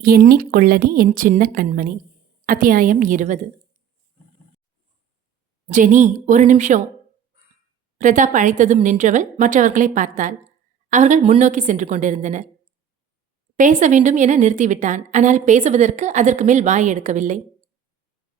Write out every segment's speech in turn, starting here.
எண்ணிக்கொள்ளடி என் சின்ன கண்மணி. அத்தியாயம் 20. ஜெனி, ஒரு நிமிஷம். பிரதாப் அழைத்ததும் நின்றவள் மற்றவர்களை பார்த்தாள். அவர்கள் முன்னோக்கி சென்று கொண்டிருந்தனர். பேச வேண்டும் என நிறுத்திவிட்டான். ஆனால் பேசுவதற்கு அதற்கு மேல் வாய் எடுக்கவில்லை.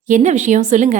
என்ன விஷயம் சொல்லுங்க.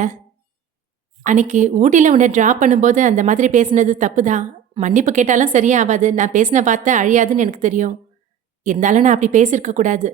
அன்னைக்கு ஊட்டியில் உன்னை டிராப் பண்ணும்போது அந்த மாதிரி பேசினது தப்புதான். மன்னிப்பு கேட்டாலும் சரியா ஆகாது. நான் பேசின வார்த்தை அழியாதுன்னு எனக்கு தெரியும். இருந்தாலும் நான் அப்படி பேசியிருக்க கூடாது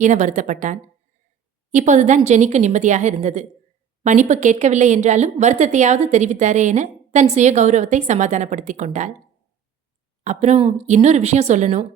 என வருத்தப்பட்டான். இப்போதுதான் ஜெனிக்கு நிம்மதியாக இருந்தது. மன்னிப்பு கேட்கவில்லை என்றாலும் வருத்தத்தையாவது தெரிவித்தாரே என தன் சுய கௌரவத்தை சமாதானப்படுத்தி கொண்டாள். அப்புறம் இன்னொரு விஷயம் சொல்லணும்.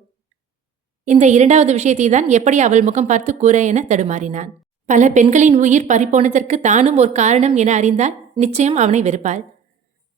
இந்த இரண்டாவது விஷயத்தை தான் எப்படி அவள் முகம் பார்த்து கூற என தடுமாறினான். பல பெண்களின் உயிர் பறிப்போனதற்கு தானும் ஒரு காரணம் என அறிந்தால் நிச்சயம் அவனை வெறுப்பாள்.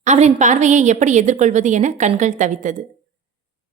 அவளின் பார்வையை எப்படி எதிர்கொள்வது என கண்கள் தவித்தது.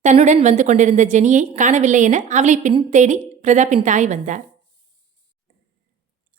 தன்னுடன் வந்து கொண்டிருந்த ஜெனியை காணவில்லை என அவளை பின் தேடி பிரதாப்பின் தாய் வந்தார்.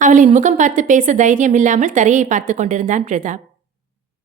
அவளின் முகம் பார்த்து பேச தைரியம் இல்லாமல் தரையை பார்த்து கொண்டிருந்தான் பிரதாப்.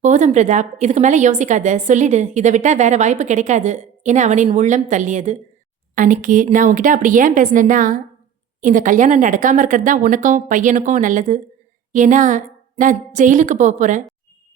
போதும் பிரதாப், இதுக்கு மேலே யோசிக்காத, சொல்லிடு, இதை விட்டா வேற வாய்ப்பு கிடைக்காது என அவனின் உள்ளம் தள்ளியது. அன்னைக்கு நான் உன்கிட்ட அப்படி ஏன் பேசினேன்னா, இந்த கல்யாணம் நடக்காமல் இருக்கிறது தான் உனக்கும் பையனுக்கும் நல்லது. ஏன்னா நான் ஜெயிலுக்கு போக போகிறேன்.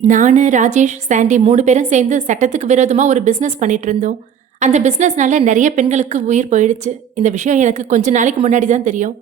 நான், ராஜேஷ், சாண்டி 3 பேரும் சேர்ந்து சட்டத்துக்கு விரோதமாக ஒரு பிஸ்னஸ் பண்ணிட்டு இருந்தோம். அந்த பிஸ்னஸ்னால நிறைய பெண்களுக்கு உயிர் போயிடுச்சு. இந்த விஷயம் எனக்கு கொஞ்ச நாளைக்கு முன்னாடி தான் தெரியும்.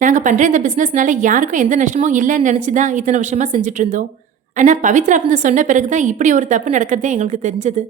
நாங்கள் பண்ணுற இந்த பிஸ்னஸ்னால யாருக்கும் எந்த நஷ்டமும் இல்லைன்னு நினச்சி தான் இத்தனை வருஷமாக செஞ்சுட்டு இருந்தோம். ஆனால் பவித்ரா வந்து சொன்ன பிறகு தான் இப்படி ஒரு தப்பு நடக்கிறதே எங்களுக்கு தெரிஞ்சது.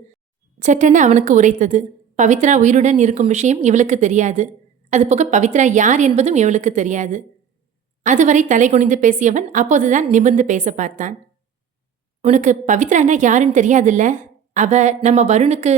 சட்டென்னு அவனுக்கு உரைத்தது. பவித்ரா உயிருடன் இருக்கும் விஷயம் இவளுக்கு தெரியாது. அதுபோக பவித்ரா யார் என்பதும் இவளுக்கு தெரியாது. அதுவரை தலை குனிந்து பேசியவன் அப்போதுதான் நிமிர்ந்து பேச பார்த்தான். உனக்கு பவித்ரானா யாருன்னு தெரியாதுல்ல? அவ நம்ம வருணுக்கு...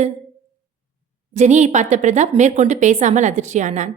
ஜெனியை பார்த்த பிரதாப் மேற்கொண்டு பேசாமல் அதிர்ச்சியானான்.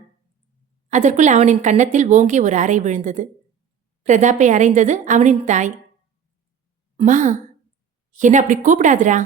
அதற்குள் அவனின் கன்னத்தில் ஓங்கி ஒரு அறை விழுந்தது. பிரதாப்பை அறைந்தது அவனின் தாய். மா, என்ன அப்படி கூப்பிடாதுரா.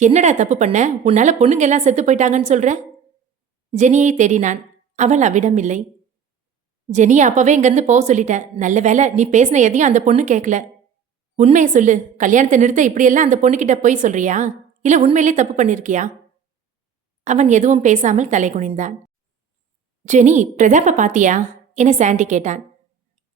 என்னடா தப்பு பண்ண? உன்னால பொண்ணுங்க எல்லாம் செத்து போயிட்டாங்கன்னு சொல்ற? ஜெனியை தேடினான். அவள் அவ்விடம் இல்லை. ஜெனியை அப்பவே இங்கிருந்து போக சொல்லிட்டேன். நல்ல வேலை நீ பேசின எதையும் அந்த பொண்ணு கேட்கல. உண்மையை சொல்லு, கல்யாணத்தை நிறுத்த இப்படியெல்லாம் அந்த பொண்ணுகிட்ட போய் சொல்றியா, இல்ல உண்மையிலே தப்பு பண்ணிருக்கியா? அவன் எதுவும் பேசாமல் தலை குனிந்தான். ஜெனி, பிரதாப்பை பாத்தியா என சாண்டி கேட்டான்.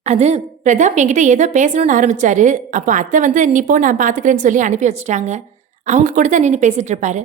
அது பிரதாப் என்கிட்ட ஏதோ பேசணும்னு ஆரம்பிச்சாரு. அப்போ அத்தை வந்து நீ போ, நான் பார்த்துக்கிறேன்னு சொல்லி அனுப்பி வச்சுட்டாங்க. அவங்க கூட தான் நின்று பேசிட்டு இருப்பாரு.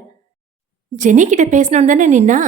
ஜெனி கிட்ட பேசணும்னு தானே நின்னா?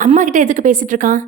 அம்மா கிட்ட எதுக்கு பேசிட்டு இருக்கான்?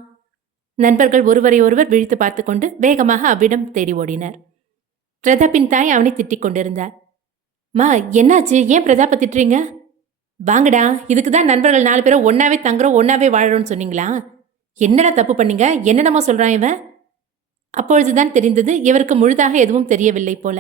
நண்பர்கள் ஒருவரை ஒருவர் விழித்து பார்த்து கொண்டு வேகமாக அவ்விடம் தேடி ஓடினர். பிரதாப்பின் தாய் அவனை திட்டிக் கொண்டிருந்தார். மா, என்னாச்சு? ஏன் பிரதாப்பை திட்டுறீங்க? வாங்கடா, இதுக்கு தான் நண்பர்கள் 4 பேரும் ஒன்னாவே தங்குறோம், ஒன்னாவே வாழறோம்னு சொன்னீங்களா? என்னடா தப்பு பண்ணீங்க? என்னென்னமோ சொல்றான் இவன். அப்பொழுதுதான் தெரிந்தது இவருக்கு முழுதாக எதுவும் தெரியவில்லை போல.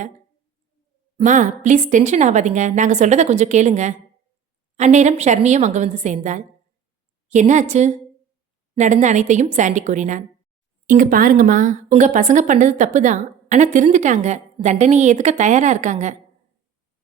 மா, ப்ளீஸ் டென்ஷன் ஆகாதீங்க, நாங்கள் சொல்றதை கொஞ்சம் கேளுங்க. அந்நேரம் ஷர்மியும் அங்கு வந்து சேர்ந்தாள். என்னாச்சு? நடந்த அனைத்தையும் சாண்டி கூறினான். இங்க பாருங்கம்மா, உங்க பசங்க பண்ணது தப்பு தான், ஆனா திருந்துட்டாங்க, தண்டனையை ஏத்துக்க தயாரா இருக்காங்க.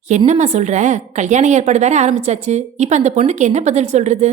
என்னம்மா சொல்ற? கல்யாண ஏற்பாடு வேற ஆரம்பிச்சாச்சு. இப்ப அந்த பொண்ணுக்கு என்ன பதில் சொல்றது?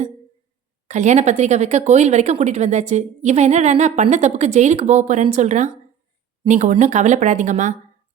கல்யாண பத்திரிக்கை வைக்க கோயில் வரைக்கும் கூட்டிட்டு வந்தாச்சு. இவன் என்னடானா பண்ண தப்புக்கு ஜெயிலுக்கு போக போறேன்னு சொல்றான். நீங்க ஒன்றும் கவலைப்படாதீங்கம்மா,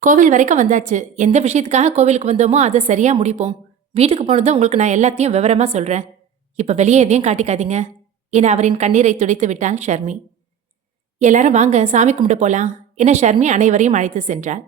கோவில் வரைக்கும் வந்தாச்சு. எந்த விஷயத்துக்காக கோவிலுக்கு வந்தோமோ அதை சரியா முடிப்போம். வீட்டுக்கு போனதும் உங்களுக்கு நான் எல்லாத்தையும் விவரமா சொல்றேன். இப்ப வெளியே எதையும் காட்டிக்காதீங்க என அவரின் கண்ணீரை துடைத்து விட்டாள் ஷர்மி. எல்லாரும் வாங்க, சாமி கும்பிட போலாம் என ஷர்மி அனைவரையும் அழைத்து சென்றாள்.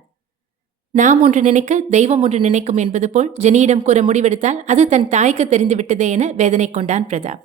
நாம் ஒன்று நினைக்க தெய்வம் ஒன்று நினைக்கும் என்பது போல் ஜெனியிடம் கூற முடிவெடுத்தால் அது தன் தாய்க்கு தெரிந்து விட்டதே என வேதனை கொண்டான் பிரதாப்.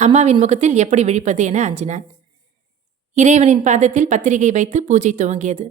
அம்மாவின் முகத்தில் எப்படி விழிப்பது என அஞ்சினான். இறைவனின் பாதத்தில் பத்திரிகை வைத்து பூஜை துவங்கியது.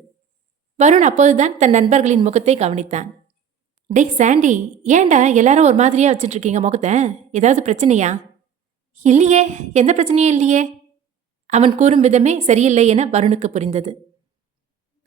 வருண் அப்போதுதான் தன் நண்பர்களின் முகத்தை கவனித்தான். டேய் சாண்டி, ஏண்டா எல்லாரும் ஒரு மாதிரியா வச்சுட்டு இருக்கீங்க முகத்தை? ஏதாவது பிரச்சனையா? இல்லையே, எந்த பிரச்சனையும் இல்லையே. அவன் கூறும் விதமே சரியில்லை என வருணுக்கு புரிந்தது.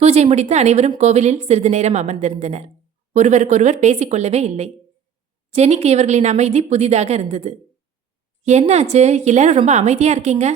பூஜை முடித்து அனைவரும் கோவிலில் சிறிது நேரம் அமர்ந்திருந்தனர். ஒருவருக்கொருவர் பேசிக்கொள்ளவே இல்லை. ஜெனிக்கு இவர்களின் அமைதி புதிதாக இருந்தது. என்னாச்சு, எல்லாரும் ரொம்ப அமைதியா இருக்கீங்க?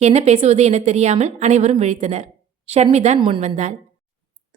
என்ன பேசுவது என தெரியாமல் அனைவரும் விழித்தனர். ஷர்மிதான் முன் வந்தாள்.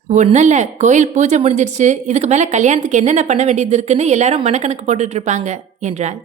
ஒன்னும் கோயில் பூஜை முடிஞ்சிருச்சு, இதுக்கு மேல கல்யாணத்துக்கு என்னென்ன பண்ண வேண்டியது இருக்குன்னு எல்லாரும் மனக்கணக்கு போட்டுட்டு இருப்பாங்க என்றாள்.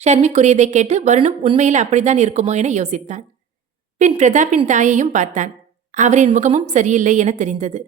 ஷர்மி கூறியதை கேட்டு வருணும் உண்மையில் அப்படித்தான் இருக்குமோ என யோசித்தான். பின் பிரதாப்பின் தாயையும் பார்த்தான். அவரின் முகமும் சரியில்லை என தெரிந்தது.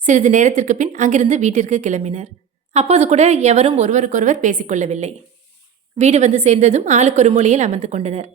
சிறிது நேரத்திற்கு பின் அங்கிருந்து வீட்டிற்கு கிளம்பினர். அப்போது கூட எவரும் ஒருவருக்கொருவர் பேசிக்கொள்ளவில்லை. வீடு வந்து சேர்ந்ததும் ஆளுக்கு ஒரு மூலையில் அமர்ந்து கொண்டனர்.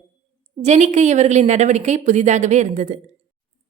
ஜெனிக்கு இவர்களின் நடவடிக்கை புதிதாகவே இருந்தது.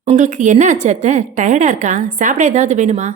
உங்களுக்கு என்ன ஆச்சு அத்தை? டயர்டா இருக்கா? சாப்பிட ஏதாவது வேணுமா?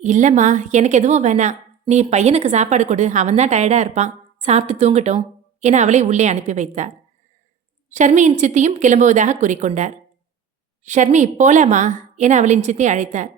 இல்லம்மா, எனக்கு எதுவும் வேணாம். நீ பையனுக்கு சாப்பாடு கொடு, அவன்தான் டயர்டா இருப்பான். சாப்பிட்டு தூங்கட்டும் என அவளை உள்ளே அனுப்பி வைத்தார். ஷர்மியின் சித்தியும் கிளம்புவதாக கூறிக்கொண்டார். ஷர்மி போலாமா என அவளின் சித்தி அழைத்தார்.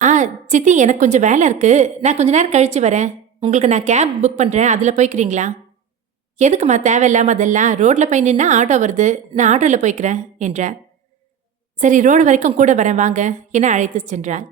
ஆ சித்தி, எனக்கு கொஞ்சம் வேலை இருக்கு, நான் கொஞ்ச நேரம் கழிச்சு வரேன். உங்களுக்கு நான் கேப் புக் பண்றேன், அதுல போய்க்கிறீங்களா? எதுக்குமா தேவையில்லாம அதெல்லாம்? ரோட்ல போய் நின்னா ஆட்டோ வருது, நான் ஆட்டோல போய்க்கிறேன் என்றார். சரி, ரோடு வரைக்கும் கூட வரேன் வாங்க என அழைத்து சென்றார்.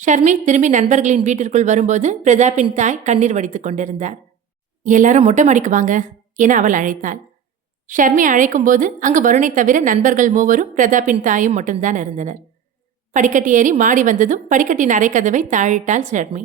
ஷர்மி திரும்பி நண்பர்களின் வீட்டிற்குள் வரும்போது பிரதாப்பின் தாய் கண்ணீர் வடித்துக் கொண்டிருந்தார். எல்லாரும் மொட்டை மாடிக்கு வாங்க என அவள் அழைத்தாள். ஷர்மி அழைக்கும் போது அங்கு வருணை தவிர நண்பர்கள் மூவரும் பிரதாப்பின் தாயும் மட்டும்தான் இருந்தனர். படிக்கட்டு ஏறி மாடி வந்ததும் படிக்கட்டின் அரைக்கதவை தாழிட்டாள் ஷர்மி.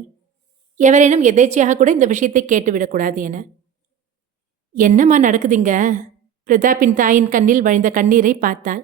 எவரேனும் எதேச்சியாக கூட இந்த விஷயத்தை கேட்டுவிடக்கூடாது என. என்னம்மா நடக்குதுங்க? பிரதாப்பின் தாயின் கண்ணில் வழிந்த கண்ணீரை பார்த்தாள்.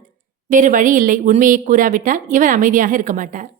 வேறு வழி இல்லை, உண்மையை கூறாவிட்டால் இவர் அமைதியாக இருக்க மாட்டார்.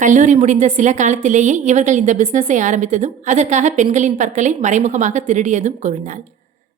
கல்லூரி முடிந்த சில காலத்திலேயே இவர்கள் இந்த பிசினஸை ஆரம்பித்ததும் அதற்காக பெண்களின் பற்களை மறைமுகமாக திருடியதும் கூறினாள்.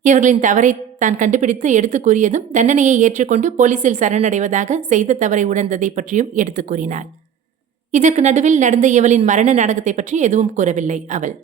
இவர்களின் தவறை தான் கண்டுபிடித்து எடுத்து கூறியதும் தண்டனையை ஏற்றுக்கொண்டு போலீசில் சரணடைவதாக செய்த தவறை உணர்ந்ததை பற்றியும் எடுத்து கூறினாள். இதற்கு நடுவில் நடந்த இவளின் மரண நாடகத்தை பற்றி எதுவும் கூறவில்லை அவள்.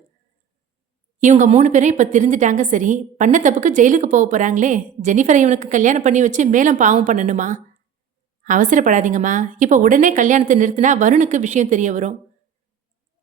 இவங்க 3 பேரும் இப்ப திருந்துட்டாங்க, சரி, பண்ண தப்புக்கு ஜெயிலுக்கு போக போறாங்களே, ஜெனிஃபரை இவனுக்கு கல்யாணம் பண்ணி வச்சு மேலும் பாவம் பண்ணணுமா? அவசரப்படாதீங்கம்மா, இப்ப உடனே கல்யாணத்தை நிறுத்தினா வருணுக்கு விஷயம் தெரிய வரும்.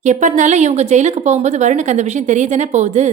எப்ப இருந்தாலும் இவங்க ஜெயிலுக்கு போகும்போது வருணுக்கு அந்த விஷயம் தெரியதானே போகுது.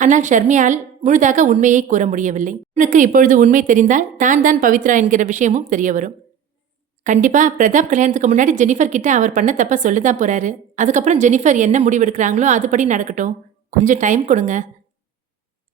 ஆனால் ஷர்மியால் முழுதாக உண்மையை கூற முடியவில்லை. அவனுக்கு இப்பொழுது உண்மை தெரிந்தால் தான் தான் பவித்ரா என்கிற விஷயமும் தெரிய வரும். கண்டிப்பா பிரதாப் கல்யாணத்துக்கு முன்னாடி ஜெனிஃபர் கிட்ட அவர் பண்ண தப்ப சொல்லதான் போறாரு. அதுக்கப்புறம் ஜெனிஃபர் என்ன முடிவெடுக்கிறாங்களோ அதுபடி நடக்கட்டும், கொஞ்சம் டைம் கொடுங்க.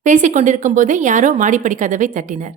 பேசிக் கொண்டிருக்கும் போதே யாரோ மாடிப்படி கதவை தட்டினர்.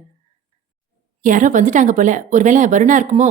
யாரோ வந்துட்டாங்க போல, ஒருவேளை வருணா இருக்குமோ?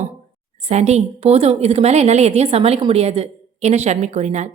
சாண்டி, போதும், இதுக்கு மேல என்னால எதையும் சமாளிக்க முடியாது என ஷர்மி கூறினாள்.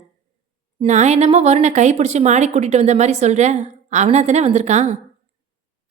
நான் என்னமோ வருணை கை பிடிச்சி மாடி கூட்டிட்டு வந்த மாதிரி சொல்றேன். அவனா தானே வந்திருக்கான்.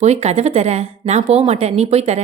போய் கதவை தர. நான் போக மாட்டேன், நீ போய் தர.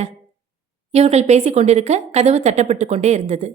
இவர்கள் பேசிக் கொண்டிருக்க கதவு தட்டப்பட்டு கொண்டே இருந்தது.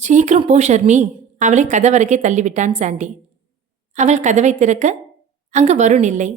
சீக்கிரம் போ ஷர்மி, அவளை கதவரைக்கே தள்ளிவிட்டான் சாண்டி. அவள் கதவை திறக்க அங்கு வருண் இல்லை.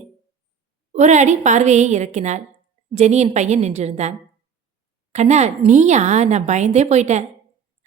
ஒரு அடி பார்வையை இறக்கினாள். ஜெனியின் பையன் நின்றிருந்தான். கண்ணா, நீயா? நான் பயந்தே போயிட்டேன்.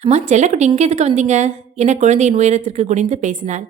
அம்மா, செல்லக்குட்டி இங்கே எதுக்கு வந்தீங்க என குழந்தையின் உயரத்திற்கு குனிந்து பேசினாள்.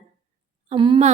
அம்மா.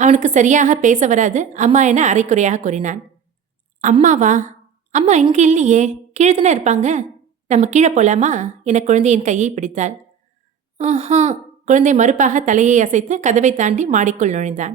அவனுக்கு சரியாக பேச வராது. அம்மா என அரைக்குறையாக கூறினான். அம்மாவா? அம்மா இங்கே இல்லையே, கீழே தானே இருப்பாங்க. நம்ம கீழே போலாமா என குழந்தையின் கையை பிடித்தாள். ஆஹா. குழந்தை மறுப்பாக தலையை அசைத்து கதவை தாண்டி மாடிக்குள் நுழைந்தான்.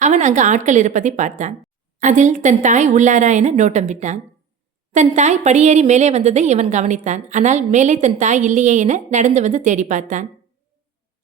அவன் அங்கு ஆட்கள் இருப்பதை பார்த்தான். அதில் தன் தாய் உள்ளாரா என நோட்டம் விட்டான். தன் தாய் படியேறி மேலே வந்ததை இவன் கவனித்தான். ஆனால் மேலே தன் தாய் இல்லையே என நடந்து வந்து தேடி பார்த்தான்.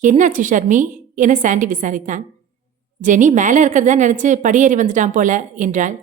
என்னாச்சு ஷர்மி என சாண்டி விசாரித்தான். ஜெனி மேலே இருக்கிறதா நினைச்சு படியேறி வந்துட்டான் போல என்றாள்.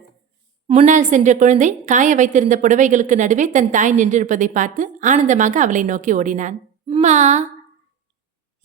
முன்னால் சென்ற குழந்தை காய வைத்திருந்த புடவைகளுக்கு நடுவே தன் தாய் நின்றிருப்பதை பார்த்து ஆனந்தமாக அவளை நோக்கி ஓடினான். மா.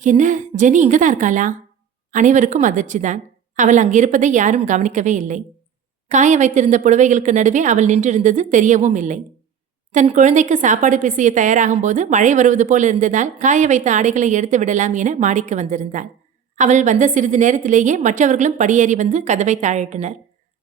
என்ன, ஜெனி இங்கதான் இருக்காளா? அனைவருக்கும் அதிர்ச்சிதான். அவள் அங்கிருப்பதை யாரும் கவனிக்கவே இல்லை. காய வைத்திருந்த புடவைகளுக்கு நடுவே அவள் நின்றிருந்தது தெரியவும் இல்லை. தன் குழந்தைக்கு சாப்பாடு பிசைய தயாராகும் போது மழை வருவது போல் இருந்ததால் காய வைத்த ஆடைகளை எடுத்து விடலாம் என மாடிக்கு வந்திருந்தாள். அவள் வந்த சிறிது நேரத்திலேயே மற்றவர்களும் படியேறி வந்து கதவை தாழிட்டனர்.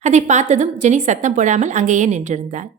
அதை பார்த்ததும் ஜெனி சத்தம் போடாமல் அங்கேயே நின்றிருந்தாள்.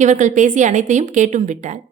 இவர்கள் பேசிய அனைத்தையும் கேட்டும் விட்டாள்.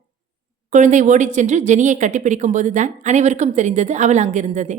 குழந்தை ஓடிச் சென்று ஜெனியை கட்டிப்பிடிக்கும் போதுதான் அனைவருக்கும் தெரிந்தது அவள் அங்கிருந்ததே.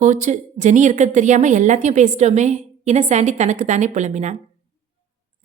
போச்சு, ஜெனி இருக்கிறது தெரியாம எல்லாத்தையும் பேசிட்டோமே என சாண்டி தனக்குத்தானே புலம்பினான்.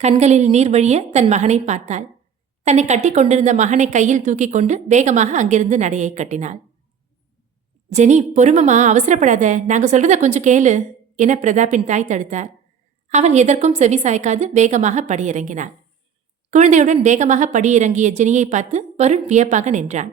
கண்களில் நீர் வழிய தன் மகனை பார்த்தாள். தன்னை கட்டி கொண்டிருந்த மகனை கையில் தூக்கி கொண்டு வேகமாக அங்கிருந்து நடையை கட்டினாள். ஜெனி, பொறுமமா, அவசரப்படாத, நாங்க சொல்றத கொஞ்சம் கேளு என பிரதாப்பின் தாய் தடுத்தார். அவன் எதற்கும் செவி சாய்க்காது வேகமாக படியிறங்கினான். குழந்தையுடன் வேகமாக படியிறங்கிய ஜெனியை பார்த்து வருண் வியப்பாக நின்றான்.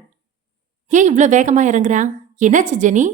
ஏன் இவ்வளோ வேகமா இறங்குறான்? என்னாச்சு ஜெனி?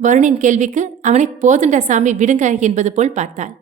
வருணின் கேள்விக்கு அவனை போதுண்டா சாமி, விடுங்க என்பது போல் பார்த்தாள்.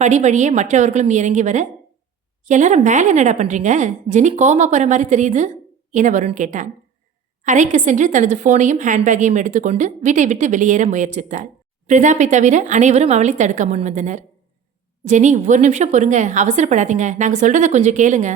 படி வழியே மற்றவர்களும் இறங்கி வர, எல்லாரும் மேலே என்னடா பண்றீங்க? ஜெனி கோமா போற மாதிரி தெரியுது என வருண் கேட்டான். அறைக்கு சென்று தனது போனையும் ஹேண்ட்பேக்கையும் எடுத்துக்கொண்டு வீட்டை விட்டு வெளியேற முயற்சித்தாள். பிரதாப்பை தவிர அனைவரும் அவளை தடுக்க முன்வந்தனர். ஜெனி, ஒரு நிமிஷம் பொறுங்க, அவசரப்படாதீங்க, நாங்க சொல்றத கொஞ்சம் கேளுங்க.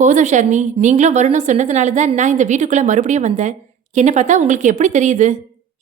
போதும் ஷர்மி, நீங்களும் வரணும் சொன்னதுனால தான் நான் இந்த வீட்டுக்குள்ள மறுபடியும் வந்தேன். என்ன பார்த்தா உங்களுக்கு எப்படி தெரியுது?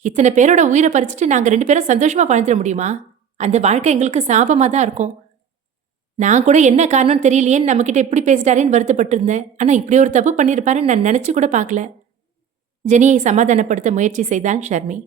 இத்தனை பேரோட உயிரை பறிச்சுட்டு நாங்க 2 பேரும் சந்தோஷமா வாழ்ந்துட முடியுமா? அந்த வாழ்க்கை எங்களுக்கு சாபமா தான் இருக்கும். நான் கூட என்ன காரணம் தெரியலையேன்னு நம்மக்கிட்ட இப்படி பேசிட்டாரேன்னு வருத்தப்பட்டிருந்தேன். ஆனா இப்படி ஒரு தப்பு பண்ணியிருப்பாருன்னு நான் நினைச்சு கூட பார்க்கல. ஜெனியை சமாதானப்படுத்த முயற்சி செய்தாள் ஷர்மி.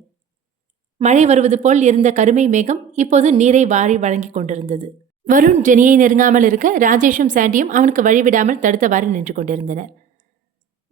மழை வருவது போல் இருந்த கருமை மேகம் இப்போது நீரை வாரி வழங்கிக் கொண்டிருந்தது. வருண் ஜெனியை நெருங்காமல் இருக்க ராஜேஷும் சாண்டியும் அவனுக்கு வழிவிடாமல் தடுத்தவாறு நின்று கொண்டிருந்தனர்.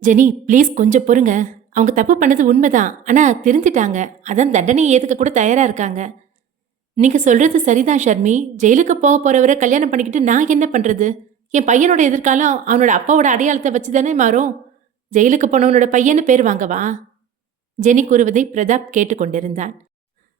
ஜெனி ப்ளீஸ் கொஞ்சம் பொறுங்க. அவங்க தப்பு பண்ணது உண்மைதான். ஆனா திருந்திட்டாங்க. அதான் தண்டனையை ஏத்துக்க கூட தயாரா இருக்காங்க. நீங்க சொல்றது சரிதான் ஷர்மி. ஜெயிலுக்கு போக போறவரை கல்யாணம் பண்ணிக்கிட்டு நான் என்ன பண்றது? என் பையனோட எதிர்காலம் அவனோட அப்பாவோட அடையாளத்தை வச்சு தானே மாறும். ஜெயிலுக்கு போனவனோட பையன்னு பேர் வாங்கவா? ஜெனி கூறுவதை பிரதாப் கேட்டுக்கொண்டிருந்தான்.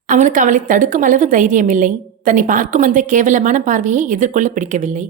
அவனுக்கு அவளை தடுக்கும் அளவு தைரியம் இல்லை. தன்னை பார்க்கும் அந்த கேவலமான பார்வையை எதிர்கொள்ள பிடிக்கவில்லை.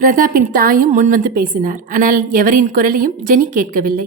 பிரதாப்பின் தாயும் முன்வந்து பேசினார். ஆனால் எவரின் குரலையும் ஜெனி கேட்கவில்லை.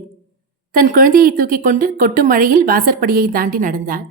தன் குழந்தையை தூக்கிக் கொண்டு கொட்டும் மழையில் வாசற்படியை தாண்டி நடந்தாள்.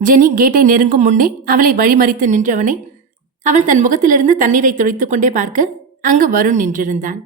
ஜெனி கேட்டை நெருங்கும் முன்னே அவளை வழிமறித்து நின்றவனை அவள் தன் முகத்திலிருந்து தண்ணீரை துடைத்துக் கொண்டே பார்க்க அங்கு வருண் நின்றிருந்தான்.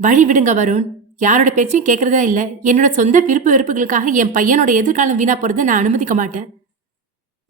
வழி விடுங்க வருண். யாரோட பேச்சையும் கேட்கறதா இல்ல. என்னோட சொந்த விருப்பு வெறுப்புகளுக்காக என் பையனோட எதிர்காலம் வீணா போறதை நான் அனுமதிக்க மாட்டேன்.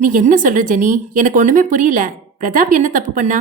நீ என்ன சொல்ற ஜெனி? எனக்கு ஒண்ணுமே புரியல. பிரதாப் என்ன தப்பு பண்ணா?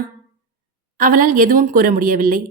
அவளால் எதுவும் கூற முடியவில்லை.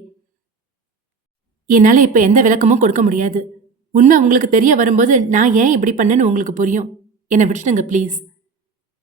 என்னால இப்ப எந்த விளக்கமும் கொடுக்க முடியாது. உண்மை உங்களுக்கு தெரிய வரும்போது நான் ஏன் இப்படி பண்ணேன்னு உங்களுக்கு புரியும். என்னை விட்டுடுங்க ப்ளீஸ்.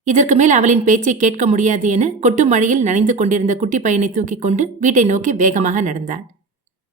இதற்கு மேல் அவளின் பேச்சை கேட்க முடியாது என கொட்டும் மழையில் நனைந்து கொண்டிருந்த குட்டி பையனை தூக்கிக் கொண்டு வீட்டை நோக்கி வேகமாக நடந்தாள்.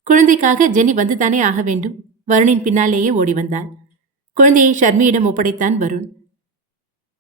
குழந்தைக்காக ஜெனி வந்துதானே ஆக வேண்டும். வருணின் பின்னாலேயே ஓடி வந்தாள். குழந்தையை ஷர்மியிடம் ஒப்படைத்தான் வருண்.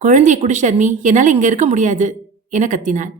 குழந்தையை குடு ஷர்மி, என்னால் இங்க இருக்க முடியாது என கத்தினாள்.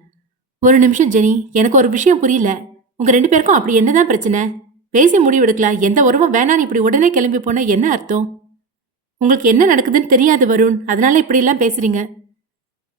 ஒரு நிமிஷம் ஜெனி, எனக்கு ஒரு விஷயம் புரியல. உங்க 2 பேருக்கும் அப்படி என்னதான் பிரச்சனை? பேசி முடிவெடுக்கலாம். எந்த உறவும் வேணான்னு இப்படி உடனே கிளம்பி போனா என்ன அர்த்தம்? உங்களுக்கு என்ன நடக்குதுன்னு தெரியாது வருண், அதனால இப்படியெல்லாம் பேசுறீங்க.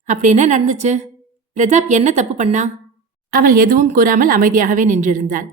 அப்படி என்ன நடந்துச்சு? பிரதாப் என்ன தப்பு பண்ணா? அவள் எதுவும் கூறாமல் அமைதியாகவே நின்றிருந்தாள்.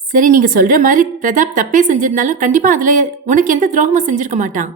சரி, நீங்க சொல்ற மாதிரி பிரதாப் தப்பே செஞ்சிருந்தாலும் கண்டிப்பா அதுல உனக்கு எந்த துரோகமும் செஞ்சிருக்க மாட்டான்.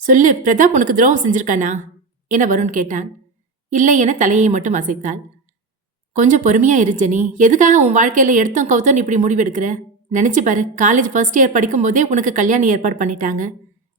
சொல்லு, பிரதாப் உனக்கு துரோகம் செஞ்சிருக்கானா என வருண் கேட்டான். இல்லை என தலையை மட்டும் அசைத்தாள். கொஞ்சம் பொறுமையா இரு ஜெனி. எதுக்காக உன் வாழ்க்கையில எடுத்தோம் கவுத்தோன்னு இப்படி முடிவெடுக்கிற? நினைச்சு பாரு, காலேஜ் ஃபர்ஸ்ட் இயர் படிக்கும் போதே உனக்கு கல்யாணம் ஏற்பாடு பண்ணிட்டாங்க.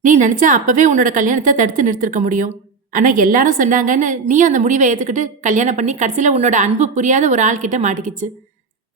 நீ நினைச்சா அப்பவே உன்னோட கல்யாணத்தை தடுத்து நிறுத்திருக்க முடியும். ஆனா எல்லாரும் சொன்னாங்கன்னு நீயும் அந்த முடிவை ஏத்துக்கிட்டு கல்யாணம் பண்ணி கடைசியில உன்னோட அன்பு புரியாத ஒரு ஆள் கிட்ட மாட்டிக்கிச்சு.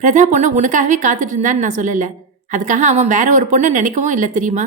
பிரதாப் பொண்ணு உனக்காகவே காத்துட்டு இருந்தான்னு நான் சொல்லல. அதுக்காக அவன் வேற ஒரு பொண்ணை நினைக்கவும் இல்லை தெரியுமா?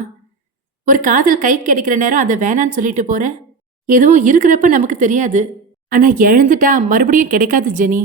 ஒரு காதல் கை கிடைக்கிற நேரம் அதை வேணான்னு சொல்லிட்டு போற. எதுவும் இருக்கிறப்ப நமக்கு தெரியாது. ஆனா இழந்துட்டா மறுபடியும் கிடைக்காது ஜெனி.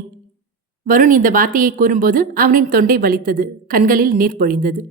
வருண் இந்த வார்த்தையை கூறும்போது அவனின் தொண்டை வலித்தது. கண்களில் நீர் பொழிந்தது.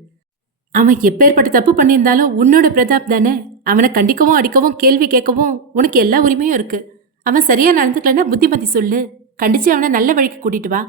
அவன் எப்பேற்பட்ட தப்பு பண்ணியிருந்தாலும் உன்னோட பிரதாப் தானே. அவனை கண்டிக்கவும் அடிக்கவும் கேள்வி கேட்கவும் உனக்கு எல்லா உரிமையும் இருக்கு. அவன் சரியா நடந்துக்கலன்னா புத்திமதி சொல்லு. கண்டிச்சு அவனை நல்ல வழிக்கு கூட்டிட்டு வா.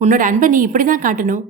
உன்னோட அன்பை நீ இப்படிதான் காட்டணும்.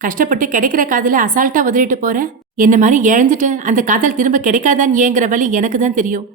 கஷ்டப்பட்டு கிடைக்கிற காதல அசால்ட்டா உதறிட்டு போற. என்ன மாதிரி இழந்துட்டு அந்த காதல் திரும்ப கிடைக்காதான்னு ஏங்குற வழி எனக்கு தான் தெரியும்.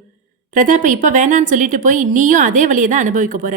பிரதாப்பை இப்ப வேணான்னு சொல்லிட்டு போய் நீயும் அதே வழியை தான் அனுபவிக்க போற.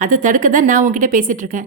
அதை தடுக்க தான் நான் உன்கிட்ட பேசிட்டு இருக்கேன்.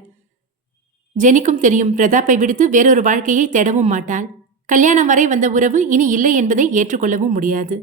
ஜெனிக்கும் தெரியும் பிரதாப்பை விடுத்து வேறொரு வாழ்க்கையை தேடவும் மாட்டாள். கல்யாணம் வரை வந்த உறவு இனி இல்லை என்பதை ஏற்றுக்கொள்ளவும் முடியாது.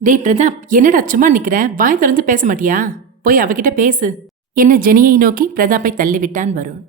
டேய் பிரதாப், என்னடா சும்மா நிக்கிற? வாய் திறந்து பேச மாட்டியா? போய் அவகிட்ட பேசு என்ன ஜெனியை நோக்கி பிரதாப்பை தள்ளிவிட்டான் வருண்.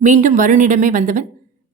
மீண்டும் வருணிடமே வந்தவன்,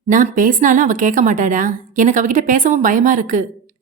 நான் பேசினாலும் அவ கேட்க மாட்டாடா. எனக்கு அவகிட்ட பேசவும் பயமா இருக்கு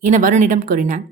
என வருணிடம் கூறினான்.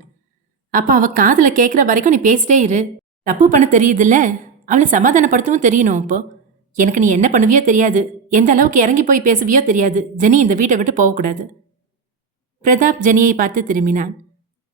அப்ப அவ காதுல கேட்கிற வரைக்கும் நீ பேசிட்டே இரு. தப்பு பண்ண தெரியுதுல்ல, அவளை சமாதானப்படுத்தவும் தெரியணும். அப்போ எனக்கு நீ என்ன பண்ணுவியோ தெரியாது, எந்த அளவுக்கு இறங்கி போய் பேசுவியோ தெரியாது. ஜெனி இந்த வீட்டை விட்டு போகக்கூடாது. பிரதாப் ஜெனியை பார்த்து திரும்பினான்.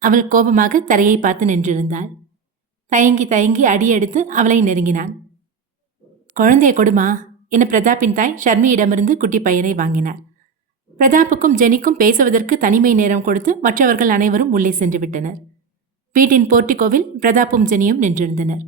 அவள் கோபமாக தரையை பார்த்து நின்றிருந்தாள். தயங்கி தயங்கி அடியெடுத்து அவளை நெருங்கினான். குழந்தைய கொடுமா என பிரதாப்பின் தாய் ஷர்மியிடமிருந்து குட்டி பையனை வாங்கினார். பிரதாப்புக்கும் ஜெனிக்கும் பேசுவதற்கு தனிமை நேரம் கொடுத்து மற்றவர்கள் அனைவரும் உள்ளே சென்று விட்டனர். வீட்டின் போர்ட்டிகோவில் பிரதாப்பும் ஜெனியும் நின்றிருந்தனர்.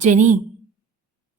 ஜெனி.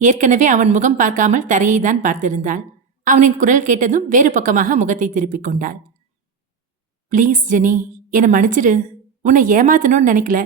ஏற்கனவே அவன் முகம் பார்க்காமல் தரையை தான் பார்த்திருந்தாள். அவனின் குரல் கேட்டதும் வேறு பக்கமாக முகத்தை திருப்பிக் கொண்டாள். ப்ளீஸ் ஜெனி, என்னை மன்னிச்சிடு. உன்னை ஏமாத்தணும்னு நினைக்கல.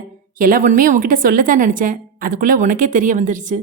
எல்லா உண்மையும் உன்கிட்ட சொல்லத்தான் நினைச்சேன். அதுக்குள்ள உனக்கே தெரிய வந்துருச்சு.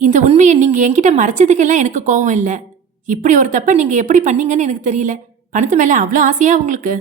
இந்த உண்மையை நீங்க என்கிட்ட மறைச்சதுக்கெல்லாம் எனக்கு கோவம் இல்லை. இப்படி ஒரு தப்பை நீங்க எப்படி பண்ணீங்கன்னு எனக்கு தெரியல. பணத்து மேல அவ்வளோ ஆசையா உங்களுக்கு?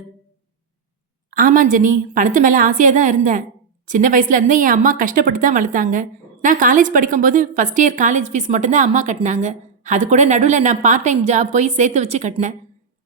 ஆமா ஜெனி, பணத்து மேல ஆசையா தான் இருந்தேன். சின்ன வயசுல இருந்தே என் அம்மா கஷ்டப்பட்டு தான் வளர்த்தாங்க. நான் காலேஜ் படிக்கும்போது ஃபர்ஸ்ட் இயர் காலேஜ் ஃபீஸ் மட்டும்தான் அம்மா கட்டினாங்க. அது கூட நடுவில் நான் பார்ட் டைம் ஜாப் போய் சேர்த்து வச்சு கட்டினேன்.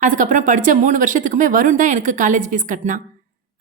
அதுக்கப்புறம் படித்த 3 வருஷத்துக்குமே வருண் தான் எனக்கு காலேஜ் ஃபீஸ் கட்டினான்.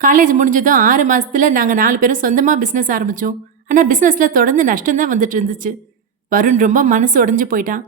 காலேஜ் முடிஞ்சதும் 6 மாதத்தில் நாங்கள் 4 பேரும் சொந்தமாக பிஸ்னஸ் ஆரம்பித்தோம். ஆனால் பிஸ்னஸில் தொடர்ந்து நஷ்டம்தான் வந்துட்டு இருந்துச்சு. வருண் ரொம்ப மனசு உடைஞ்சு போயிட்டான்.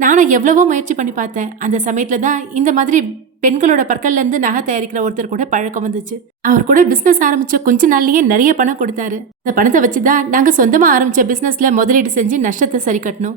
நானும் எவ்வளவோ முயற்சி பண்ணி பார்த்தேன். அந்த சமயத்துல தான் இந்த மாதிரி பெண்களோட பற்கள்ல இருந்து நகை தயாரிக்கிற ஒருத்தர் கூட பழக்கம் வந்துச்சு. அவர் கூட பிசினஸ் ஆரம்பிச்ச கொஞ்ச நாள்லயே நிறைய பணம் கொடுத்தாரு. அந்த பணத்தை வச்சுதான் நாங்க சொந்தமா ஆரம்பிச்ச பிசினஸ்ல முதலீடு செஞ்சு நஷ்டத்தை சரி கட்டணும்.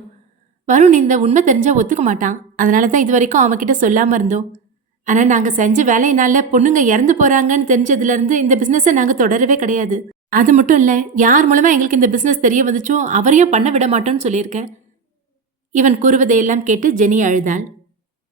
வருண் இந்த உண்மை தெரிஞ்சா ஒத்துக்க மாட்டான். அதனாலதான் இது வரைக்கும் அவன்கிட்ட சொல்லாம இருந்தோம். ஆனா நாங்க செஞ்ச வேலையினால பொண்ணுங்க இறந்து போறாங்கன்னு தெரிஞ்சதுல இருந்து இந்த பிசினஸை நாங்க தொடரவே கிடையாது. அது மட்டும் இல்ல, யார் மூலமா எங்களுக்கு இந்த பிசினஸ் தெரிய வந்துச்சோ அவரையும் பண்ண விட மாட்டோம்னு சொல்லியிருக்கேன். இவன் கூறுவதையெல்லாம் கேட்டு ஜெனி அழுதாள்.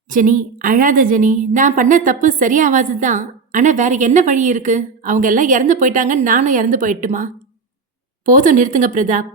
ஜெனி, அழாத ஜெனி. நான் பண்ண தப்பு சரியாவாதுதான். ஆனா வேற என்ன வழி இருக்கு? அவங்க எல்லாம் இறந்து போயிட்டாங்க, நானும் இறந்து போயிட்டுமா? போதும், நிறுத்துங்க பிரதாப்.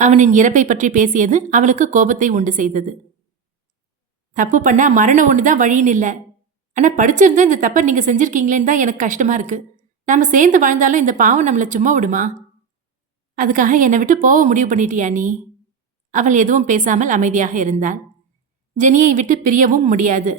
அவனின் இறப்பை பற்றி பேசியது அவளுக்கு கோபத்தை உண்டு செய்தது. தப்பு பண்ணா மரணம் ஒண்ணுதான் வழின்னு இல்ல. ஆனா படிச்சிருந்தா இந்த தப்பை நீங்க செஞ்சிருக்கீங்களேன்னு தான் எனக்கு கஷ்டமா இருக்கு. நாம சேர்ந்து வாழ்ந்தாலும் இந்த பாவம் நம்மள சும்மா விடுமா? அதுக்காக என்னை விட்டு போக முடிவு பண்ணிட்டியா நீ? அவள் எதுவும் பேசாமல் அமைதியாக இருந்தாள். ஜெனியை விட்டு பிரியவும் முடியாது.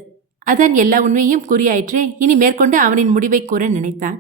அதான் எல்லா உண்மையும் கூறியாயிற்றே. இனி மேற்கொண்டு அவனின் முடிவை கூற நினைத்தான்.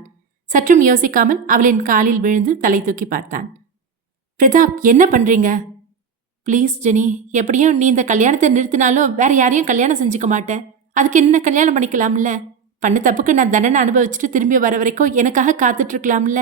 சற்றும் யோசிக்காமல் அவளின் காலில் விழுந்து தலை தூக்கி பார்த்தான். பிரதாப், என்ன பண்றீங்க? ப்ளீஸ் ஜெனி, எப்படியும் நீ இந்த கல்யாணத்தை நிறுத்தினாலும் வேற யாரையும் கல்யாணம் செஞ்சுக்க மாட்டேன். அதுக்கு என்ன கல்யாணம் பண்ணிக்கலாம்ல? பண்ண தப்புக்கு நான் தண்டனை அனுபவிச்சுட்டு திரும்பி வர வரைக்கும் எனக்காக காத்துட்டு இருக்கலாம்ல?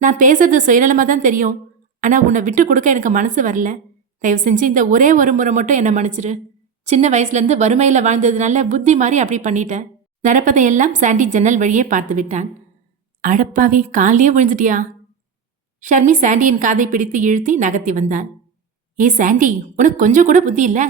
நான் பேசுறது சுயநலமா தான் தெரியும். ஆனா உன்னை விட்டு கொடுக்க எனக்கு மனசு வரல. தயவு செஞ்சு இந்த ஒரே ஒரு முறை மட்டும் என்ன மன்னிச்சிரு. சின்ன வயசுல இருந்து வறுமையில வாழ்ந்ததுனால புத்தி மாறி அப்படி பண்ணிட்டேன். நடப்பதையெல்லாம் சாண்டி ஜன்னல் வழியே பார்த்து விட்டான். அடப்பாவி, காலையே விழுந்துட்டியா? ஷர்மி சாண்டியின் காதை பிடித்து இழுத்தி நகர்த்தி வந்தாள். ஏ சாண்டி, உனக்கு கொஞ்சம் கூட புத்தி இல்ல?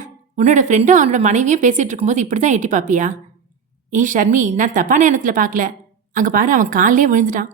உன்னோட ஃப்ரெண்டும் அவனோட மனைவியும் பேசிட்டு இருக்கும்போது இப்படிதான் எட்டி பாப்பியா? ஏ ஷர்மி, நான் தப்பான எண்ணத்துல பார்க்கல. அங்க பாரு, அவன் காலையே விழுந்துட்டான்.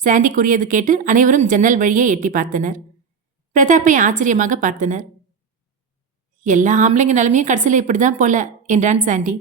சாண்டி கூறியது கேட்டு அனைவரும் ஜன்னல் வழியே எட்டி பார்த்தனர். பிரதாப்பை ஆச்சரியமாக பார்த்தனர். எல்லா ஆம்பளைங்க நிலைமையும் கடைசியில் இப்படிதான் போல என்றான் சாண்டி.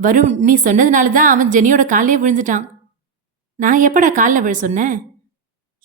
வருண், நீ சொன்னதுனாலதான் அவன் ஜெனியோட காலையே விழுந்துட்டான். நான் எப்படா காலில் விழ சொன்னேன்?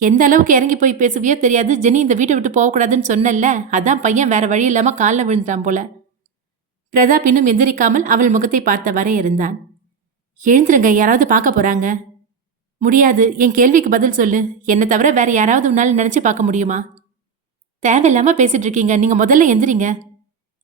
எந்த அளவுக்கு இறங்கி போய் பேசுவியோ தெரியாது. ஜெனி இந்த வீட்டை விட்டு போகக்கூடாதுன்னு சொன்னல, அதான் பையன் வேற வழி இல்லாம காலில் விழுந்துட்டான் போல. பிரதாப் இன்னும் எந்திரிக்காமல் அவள் முகத்தை பார்த்தவரே இருந்தான். எழுந்துருங்க, யாராவது பார்க்க போறாங்க. முடியாது, என் கேள்விக்கு பதில் சொல்லு. என்னை தவிர வேற யாராவது உன்னால நினைச்சு பார்க்க முடியுமா? தேவையில்லாம பேசிட்டு இருக்கீங்க. நீங்க முதல்ல எந்திரிங்க.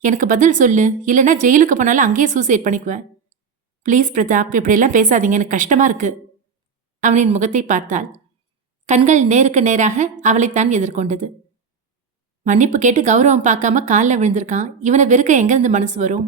எனக்கு பதில் சொல்லு, இல்லைன்னா ஜெயிலுக்கு போனாலும் அங்கேயே சூசைட் பண்ணிக்குவேன். ப்ளீஸ் பிரதாப், இப்படியெல்லாம் பேசாதீங்க, எனக்கு கஷ்டமா இருக்கு. அவனின் முகத்தை பார்த்தாள். கண்கள் நேருக்கு நேராக அவளைத்தான் எதிர்கொண்டது. மன்னிப்பு கேட்டு கௌரவம் பார்க்காம காலில் விழுந்திருக்கான். இவனை வெறுக்க எங்கிருந்து மனசு வரும்?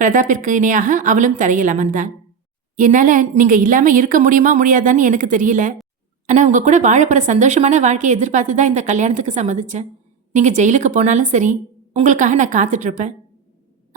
பிரதாப்பிற்கு இணையாக அவளும் தரையில் அமர்ந்தாள். என்னால நீங்க இல்லாம இருக்க முடியுமா முடியாதான்னு எனக்கு தெரியல. ஆனா உங்க கூட வாழப்போற சந்தோஷமான வாழ்க்கையை எதிர்பார்த்து தான் இந்த கல்யாணத்துக்கு சம்மதிச்சேன். நீங்க ஜெயிலுக்கு போனாலும் சரி, உங்களுக்காக நான் காத்துட்டு இருப்பேன்.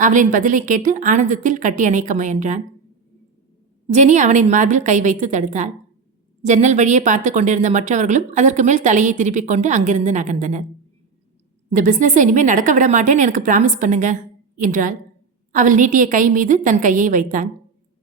அவளின் பதிலை கேட்டு ஆனந்தத்தில் கட்டி அணைக்க முயன்றான். ஜெனி அவனின் மார்பில் கை வைத்து தடுத்தாள். ஜன்னல் வழியே பார்த்து கொண்டிருந்த மற்றவர்களும் அதற்கு மேல் தலையை திருப்பிக் கொண்டு அங்கிருந்து நகர்ந்தனர். இந்த பிசினஸை இனிமே நடக்க விட மாட்டேன்னு எனக்கு பிராமிஸ் பண்ணுங்க என்றாள். அவள் நீட்டிய கை மீது தன் கையை வைத்தான்.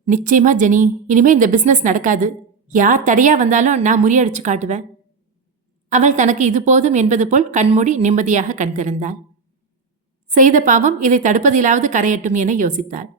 நிச்சயமா ஜெனி, இனிமே இந்த பிசினஸ் நடக்காது. யார் தடையா வந்தாலும் நான் முறியடிச்சு காட்டுவேன். அவள் தனக்கு இது போதும் என்பது போல் கண்மூடி நிம்மதியாக கண் திறந்தாள். செய்த பாவம் இதை தடுப்பதிலாவது கரையட்டும் என யோசித்தாள்.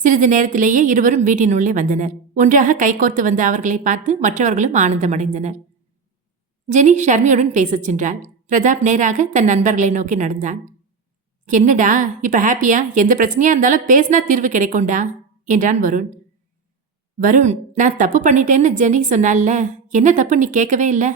சிறிது நேரத்திலேயே இருவரும் வீட்டினுள்ளே வந்தனர். ஒன்றாக கைகோர்த்து வந்த அவர்களை பார்த்து மற்றவர்களும் ஆனந்தமடைந்தனர். ஜெனி ஷர்மியுடன் பேசச் சென்றாள். பிரதாப் நேராக தன் நண்பர்களை நோக்கி நடந்தான். என்னடா இப்ப ஹாப்பியா? எந்த பிரச்சனையா இருந்தாலும் பேசினா தீர்வு கிடைக்கும்டா என்றான் வருண். வருண், நான் தப்பு பண்ணிட்டேன்னு ஜெனி சொன்னால, என்ன தப்பு நீ கேட்கவே இல்லை?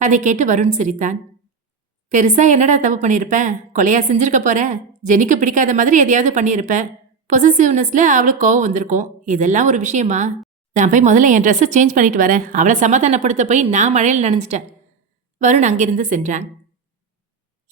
அதை கேட்டு வருண் சிரித்தான். பெருசா என்னடா தப்பு பண்ணியிருப்ப? கொலையா செஞ்சிருக்க போற? ஜெனிக்கு பிடிக்காத மாதிரி எதையாவது பண்ணியிருப்ப. பொசசிவ்னஸ்ல அவளுக்கு கோவம் வந்திருக்கும். இதெல்லாம் ஒரு விஷயமா? நான் போய் முதல்ல என் ட்ரெஸ்ஸை சேஞ்ச் பண்ணிட்டு வரேன். அவளை சமாதானப்படுத்த போய் நான் மழையில் நனைஞ்சிட்டேன். வருண் அங்கிருந்து சென்றான்.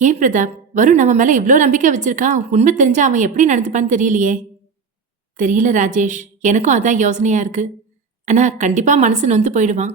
ஏன் பிரதாப், வருண் நம்ம மேல இவ்வளோ நம்பிக்கை வச்சிருக்கான். உண்மை தெரிஞ்சா அவன் எப்படி நடந்துப்பான்னு தெரியலையே. தெரியல ராஜேஷ், எனக்கும் அதான் யோசனையா இருக்கு. ஆனா கண்டிப்பா மனசு நொந்து போயிடுவான்.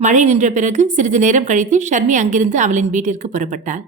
மழை நின்ற பிறகு சிறிது நேரம் கழித்து ஷர்மி அங்கிருந்து அவளின் வீட்டிற்கு புறப்பட்டாள்.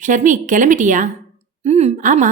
ஷர்மி, கிளம்பிட்டியா? ஆமா,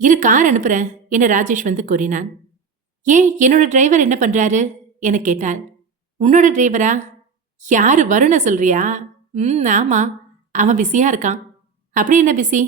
இரு கார் அனுப்புறேன் என ராஜேஷ் வந்து கூறினான். ஏன், என்னோட டிரைவர் என்ன பண்றாரு என கேட்டாள். உன்னோட டிரைவரா? யாரு, வருண சொல்றியா? ஆமா, அவன் பிஸியா இருக்கான். அப்படி என்ன பிஸி?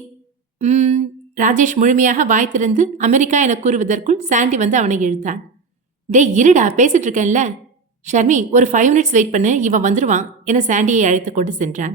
ராஜேஷ் முழுமையாக வாய் திறந்து அமெரிக்கா என கூறுவதற்குள் சாண்டி வந்து அவனை இழுத்தான். டேய் இருடா, பேசிட்டு இருக்கேன்ல. ஷர்மி, ஒரு 5 minutes வெயிட் பண்ணு, இவன் வந்துருவான் என சாண்டியை அழைத்து கொண்டு சென்றான்.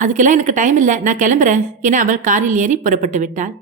அதுக்கெல்லாம் எனக்கு டைம் இல்லை, நான் கிளம்புறேன் என அவள் காரில் ஏறி புறப்பட்டு விட்டாள்.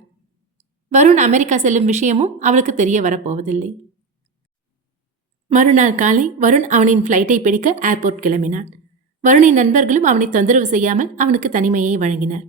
வருண் அமெரிக்கா செல்லும் விஷயமும் அவளுக்கு தெரிய வரப்போவதில்லை. மறுநாள் காலை வருண் அவனின் ஃப்ளைட்டை பிடிக்க ஏர்போர்ட் கிளம்பினான். வருணின் நண்பர்களும் அவனை தொந்தரவு செய்யாமல் அவனுக்கு தனிமையை வழங்கினர்.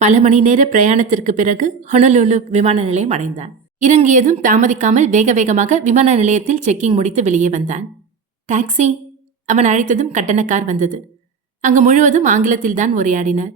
பல மணி நேர பிரயாணத்திற்கு பிறகு ஹொனலுலு விமான நிலையம் அடைந்தான். இறங்கியதும் தாமதிக்காமல் வேக வேகமாக விமான நிலையத்தில் செக்கிங் முடித்து வெளியே வந்தான். டாக்ஸி அவன் அழைத்ததும் கட்டண கார் வந்தது. அங்கு முழுவதும் ஆங்கிலத்தில் தான் உரையாடினர்.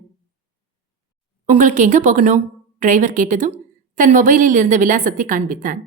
உங்களுக்கு எங்க போகணும்? டிரைவர் கேட்டதும் தன் மொபைலில் இருந்த விலாசத்தை காண்பித்தான்.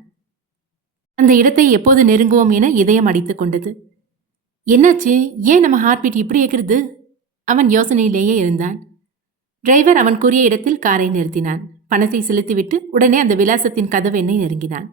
அந்த இடத்தை எப்போது நெருங்குவோம் என இதயம் அடித்துக் கொண்டது. என்னாச்சு? ஏன் நம்ம ஹார்ட்பீட் இப்படி ஏற்கிறது? அவன் யோசனையிலேயே இருந்தான். டிரைவர் அவன் கூறிய இடத்தில் காரை நிறுத்தினான். பணத்தை செலுத்திவிட்டு உடனே அந்த விலாசத்தின் கதவெண்ணை நெருங்கினான்.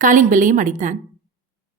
காலிங் பெல்லையும் அடித்தான்.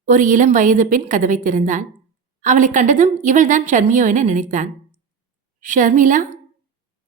ஒரு இளம் வயது பெண் கதவை திறந்தாள். அவளை கண்டதும் இவள்தான் ஷர்மியோ என நினைத்தான். ஷர்மிளா?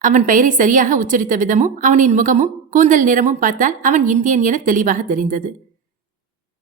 அவன் பெயரை சரியாக உச்சரித்த விதமும் அவனின் முகமும் கூந்தல் நிறமும் பார்த்தால் அவன் இந்தியன் என தெளிவாக தெரிந்தது.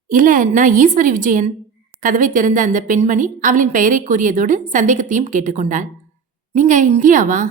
இல்ல, நான் ஈஸ்வரி விஜயன். கதவை திறந்த அந்த பெண்மணி அவளின் பெயரை கூறியதோடு சந்தேகத்தையும் கேட்டுக்கொண்டாள். நீங்க இந்தியாவா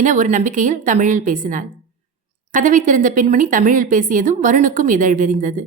என ஒரு நம்பிக்கையில் தமிழில் பேசினாள். கதவை திறந்த பெண்மணி தமிழில் பேசியதும் வருணுக்கும் இதழ் விரிந்தது.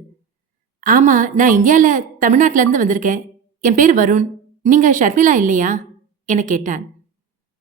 ஆமா, நான் இந்தியாவில் தமிழ்நாட்டிலேருந்து வந்திருக்கேன். என் பேர் வருண். நீங்க ஷர்மிளா இல்லையா என கேட்டான்.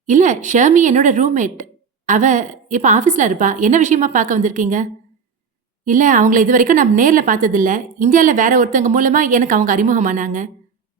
இல்லை, ஷர்மி என்னோட ரூம்மேட். அவ இப்போ ஆஃபீஸில் இருப்பா. என்ன விஷயமா பார்க்க வந்திருக்கீங்க? இல்லை, அவங்கள இது வரைக்கும் நான் நேரில் பார்த்ததில்ல. இந்தியாவில் வேற ஒருத்தங்க மூலமாக எனக்கு அவங்க அறிமுகமானாங்க.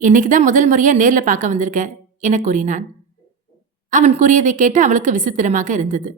இன்னைக்கு தான் முதல் முறையாக நேரில் பார்க்க வந்திருக்கேன் என கூறினான். அவன் கூறியதை கேட்டு அவளுக்கு விசித்திரமாக இருந்தது.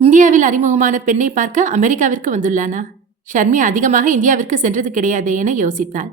இந்தியாவில் அறிமுகமான பெண்ணை பார்க்க அமெரிக்காவிற்கு வந்துள்ளானா? ஷர்மி அதிகமாக இந்தியாவிற்கு சென்றது கிடையாது என யோசித்தாள்.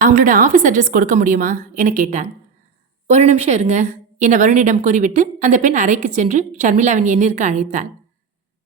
அவங்களோட ஆஃபீஸ் அட்ரஸ் கொடுக்க முடியுமா என கேட்டான். ஒரு நிமிஷம் இருங்க என வருணிடம் கூறிவிட்டு அந்த பெண் அறைக்கு சென்று ஷர்மிளாவின் எண்ணிற்கு அழைத்தாள்.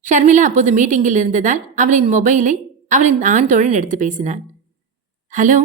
ஷர்மிளா அப்போது மீட்டிங்கில் இருந்ததால் அவளின் மொபைலை அவளின் ஆண் தோழன் எடுத்து பேசினாள். ஹலோ,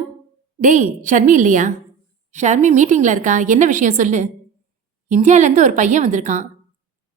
டேய் ஷர்மி இல்லையா? ஷர்மி மீட்டிங்கில் இருக்கா. என்ன விஷயம் சொல்லு. இந்தியாவிலேருந்து ஒரு பையன் வந்திருக்கான்.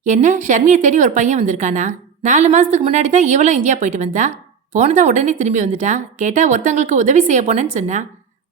என்ன, ஷர்மியை தேடி ஒரு பையன் வந்திருக்கானா? 4 மாதத்துக்கு முன்னாடி தான் இவளும் இந்தியா போயிட்டு வந்தா. போனதான் உடனே திரும்பி வந்துட்டா. கேட்டால் ஒருத்தங்களுக்கு உதவி செய்ய போனேன்னு சொன்னா.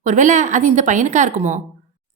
ஒருவேளை அது இந்த பையனுக்கா இருக்குமோ?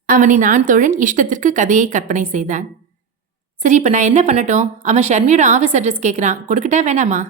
அவனின் ஆண் தோழன் இஷ்டத்திற்கு கதையை கற்பனை செய்தான். சரி, இப்போ நான் என்ன பண்ணட்டும்? அவன் ஷர்மியோட ஆஃபீஸ் அட்ரஸ் கேட்குறான். கொடுக்கிட்டா வேணாமா?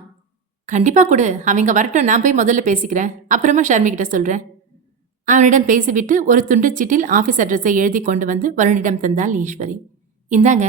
கண்டிப்பாக கொடு. அவங்க வரட்டும், நான் போய் முதல்ல பேசிக்கிறேன். அப்புறமா ஷர்மி கிட்ட சொல்கிறேன். அவனிடம் பேசிவிட்டு ஒரு துண்டு சீட்டில் ஆஃபீஸ் அட்ரஸை எழுதி கொண்டு வந்து வருணிடம் தந்தாள் ஈஸ்வரி. இந்தாங்க.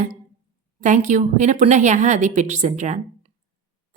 தேங்க்யூ என புன்னகையாக அதை பெற்று சென்றான்.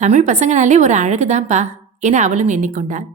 தமிழ் பசங்கனாலே ஒரு அழகுதான்ப்பா என அவளும் எண்ணிக்கொண்டாள்.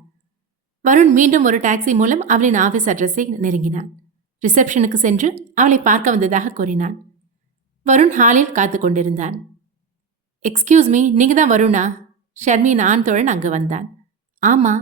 வருண் மீண்டும் ஒரு டாக்ஸி மூலம் அவளின் ஆஃபீஸ் அட்ரஸை நெருங்கினான். ரிசப்ஷனுக்கு சென்று அவளை பார்க்க வந்ததாக கூறினான். வருண் ஹாலில் காத்து கொண்டிருந்தான். எக்ஸ்கியூஸ் மீ, நீங்க தான் வருணா? ஷர்மியின் ஆண் தோழன் அங்கு வந்தான். ஆமா,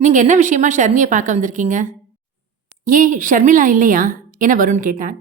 நீங்க என்ன விஷயமா ஷர்மியை பார்க்க வந்திருக்கீங்க? ஏன் ஷர்மிளா இல்லையா என வருண் கேட்டான்.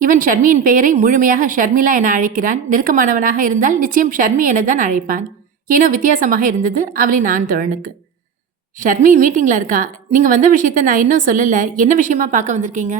இவன் ஷர்மியின் பெயரை முழுமையாக ஷர்மிளா என அழைக்கிறான். நெருக்கமானவனாக இருந்தால் நிச்சயம் ஷர்மி என தான் அழைப்பான். ஏனோ வித்தியாசமாக இருந்தது அவளின் ஆண் தோழனுக்கு. ஷர்மி மீட்டிங்கில் இருக்கா. நீங்கள் வந்த விஷயத்த நான் இன்னும் சொல்லலை. என்ன விஷயமா பார்க்க வந்திருக்கீங்க?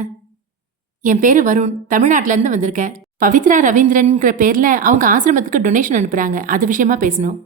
என் பேர் வருண், தமிழ்நாட்டிலேருந்து வந்திருக்கேன். பவித்ரா ரவீந்திரன்கிற பேரில் அவங்க ஆசிரமத்துக்கு டொனேஷன் அனுப்புகிறாங்க. அது விஷயமா பேசணும்.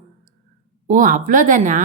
ஓ, அவ்வளோதானா?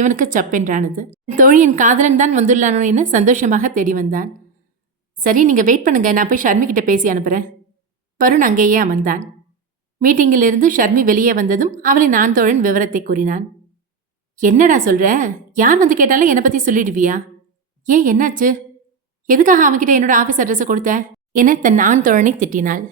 இவனுக்கு சப்பென்றானது. தோழியின் காதலன் தான் வந்துள்ளானோ என சந்தோஷமாக தேடி வந்தான். சரி, நீங்கள் வெயிட் பண்ணுங்க, நான் போய் ஷர்மி கிட்ட பேசி அனுப்புகிறேன். வருண் அங்கேயே அமர்ந்தான். மீட்டிங்கிலிருந்து ஷர்மி வெளியே வந்ததும் அவளின் ஆண் தோழன் விவரத்தை கூறினான். என்னடா சொல்ற? யார் வந்து கேட்டாலும் என்னை பற்றி சொல்லிடுவியா? ஏன், என்னாச்சு? எதுக்காக அவன்கிட்ட என்னோட ஆஃபீஸ் அட்ரஸை கொடுத்த என தன் ஆண் தோழனை திட்டினாள்.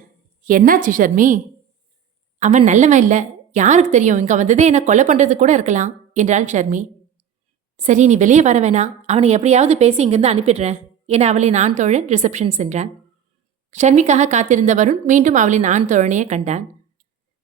என்னாச்சு ஷர்மி? அவன் நல்லவன் இல்லை. யாருக்கு தெரியும், இங்கே வந்ததே என்னை கொலை பண்ணுறது கூட இருக்கலாம் என்றாள் ஷர்மி. சரி, நீ வெளியே வர வேணாம். அவனை எப்படியாவது பேசி இங்கிருந்து அனுப்பிடுறேன் என அவளின் ஆண் தோழன் ரிசப்ஷன் சென்றான். ஷர்மிக்காக காத்திருந்த வருண் மீண்டும் அவளின் ஆண் தோழனையே கண்டான்.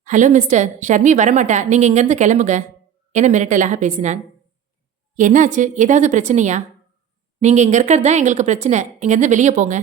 ஹலோ மிஸ்டர், ஷர்மி வரமாட்டா, நீங்கள் இங்கேருந்து கிளம்புங்க என மிரட்டலாக பேசினான். என்னாச்சு? ஏதாவது பிரச்சனையா? நீங்கள் இங்கே இருக்கிறது தான் எங்களுக்கு பிரச்சனை. இங்கேருந்து வெளியே போங்க.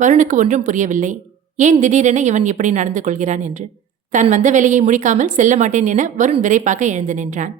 வருணுக்கு ஒன்றும் புரியவில்லை. ஏன் திடீரென இவன் எப்படி நடந்து கொள்கிறான் என்று. தான் வந்த வேலையை முடிக்காமல் செல்ல மாட்டேன் என வருண் விரைப்பாக எழுந்து நின்றான்.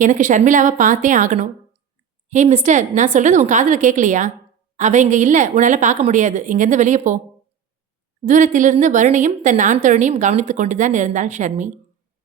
எனக்கு ஷர்மிளாவை பார்த்தே ஆகணும். ஹே மிஸ்டர், நான் சொல்கிறது உன் காதில் கேட்கலையா? அவள் இங்கே இல்லை, உன்னால் பார்க்க முடியாது. இங்கேருந்து வெளியே போ. தூரத்திலிருந்து வருணையும் தன் ஆண் தோழனையும் கவனித்து கொண்டுதான் இருந்தாள் ஷர்மி.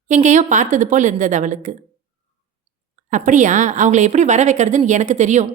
எங்கேயோ பார்த்தது போல் இருந்தது அவளுக்கு. அப்படியா? அவங்கள எப்படி வர வைக்கிறதுன்னு எனக்கு தெரியும்.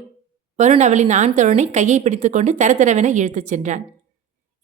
வருண் அவளின் ஆண் தோழனை கையை பிடித்து கொண்டு தரதரவென இழுத்துச் சென்றான்.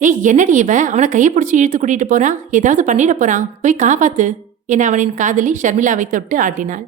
ஏய் என்னடி இவன் அவனை கையை பிடிச்சி இழுத்து கூட்டிட்டு போறான், ஏதாவது பண்ணிட போறான், போய் காப்பாத்து என அவனின் காதலி ஷர்மிளாவை தொட்டு ஆட்டினாள்.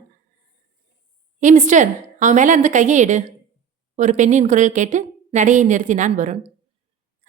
ஏய் மிஸ்டர், அவன் மேல அந்த கையை எடு, ஒரு பெண்ணின் குரல் கேட்டு நடையை நிறுத்தினான் வருண்.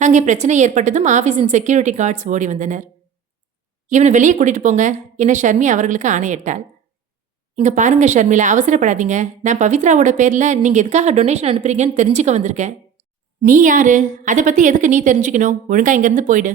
அங்கே பிரச்சனை ஏற்பட்டதும் ஆபீஸின் செக்யூரிட்டி கார்ட்ஸ் ஓடி வந்தனர். இவனை வெளியே கூட்டிட்டு போங்க என ஷர்மி அவர்களுக்கு ஆணையிட்டாள். இங்க பாருங்க ஷர்மிளா, அவசரப்படாதீங்க. நான் பவித்ராவோட பேர்ல நீங்க எதுக்காக டொனேஷன் அனுப்புறீங்கன்னு தெரிஞ்சுக்க வந்திருக்கேன். நீ யாரு? அதை பத்தி எதுக்கு நீ தெரிஞ்சுக்கணும்? ஒழுங்கா இங்கிருந்து போயிடு.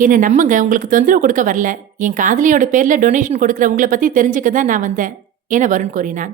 என்னை நம்புங்க, உங்களுக்கு தொந்தரவு கொடுக்க வரல. என் காதலியோட பேர்ல டொனேஷன் கொடுக்குற உங்களை பத்தி தெரிஞ்சுக்க தான் நான் வந்தேன் என வருண் கூறினான்.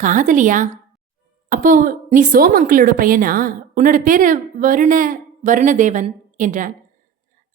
காதலியா? அப்போ நீ சோம் அங்கிளோட பையனா? உன்னோட பேரு வருணதேவன் என்றான்.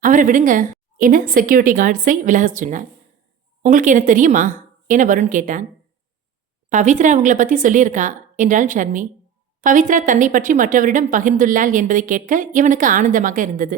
அவரை விடுங்க என செக்யூரிட்டி கார்ட்ஸை விலகச் சொன்னார். உங்களுக்கு என்ன தெரியுமா என வருண் கேட்டான். பவித்ரா உங்களை பத்தி சொல்லியிருக்கா என்றாள் ஷர்மி. பவித்ரா தன்னை பற்றி மற்றவரிடம் பகிர்ந்துள்ளாள் என்பதை கேட்க இவனுக்கு ஆனந்தமாக இருந்தது.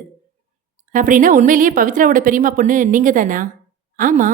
அப்படின்னா உண்மையிலேயே பவித்ராவோட பெரியம்மா பொண்ணு நீங்க தானா? ஆமா.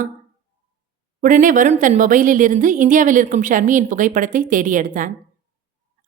உடனே வருண் தன் மொபைலில் இருந்து இந்தியாவில் இருக்கும் ஷர்மியின் புகைப்படத்தை தேடி எடுத்தான்.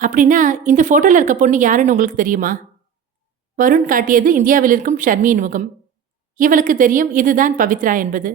அப்படின்னா இந்த போட்டோல இருக்க பொண்ணு யாருன்னு உங்களுக்கு தெரியுமா? வருண் காட்டியது இந்தியாவில் இருக்கும் ஷர்மியின் முகம். இவளுக்கு தெரியும் இதுதான் பவித்ரா என்பது.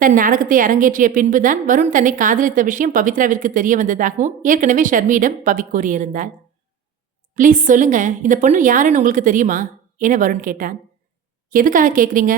தன் நாடகத்தை அரங்கேற்றிய பின்புதான் வருண் தன்னை காதலித்த விஷயம் பவித்ராவிற்கு தெரிய வந்ததாகவும் ஏற்கனவே ஷர்மியிடம் பவி கூறியிருந்தாள். ப்ளீஸ் சொல்லுங்க, இந்த பொண்ணு யாருன்னு உங்களுக்கு தெரியுமா என வருண் கேட்டான். எதுக்காக கேட்குறீங்க?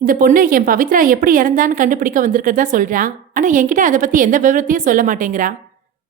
இந்த பொண்ணு என் பவித்ரா எப்படி இறந்தான்னு கண்டுபிடிக்க வந்திருக்கிறதா சொல்றா. ஆனா என்கிட்ட அதை பத்தி எந்த விவரத்தையும் சொல்ல மாட்டேங்கிறா.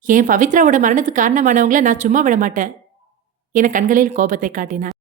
என் பவித்ராவோட மரணத்துக்கு காரணமானவங்கள நான் சும்மா விட மாட்டேன் என கண்களில் கோபத்தை காட்டினான்.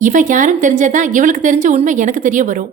இவ யாருன்னு தெரிஞ்சதான் இவளுக்கு தெரிஞ்ச உண்மை எனக்கு தெரிய வரும்.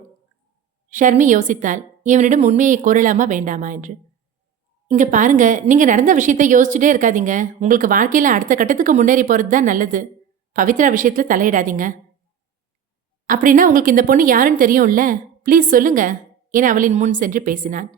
ஷர்மி யோசித்தாள், இவனிடம் உண்மையை கூறலாமா வேண்டாமா என்று. இங்க பாருங்க, நீங்க நடந்த விஷயத்தை யோசிச்சுட்டே இருக்காதீங்க. உங்களுக்கு வாழ்க்கையில அடுத்த கட்டத்துக்கு முன்னேறி போறது தான் நல்லது. பவித்ரா விஷயத்துல தலையிடாதீங்க. அப்படின்னா உங்களுக்கு இந்த பொண்ணு யாருன்னு தெரியும்ல, ப்ளீஸ் சொல்லுங்க என அவளின் முன் சென்று பேசினான்.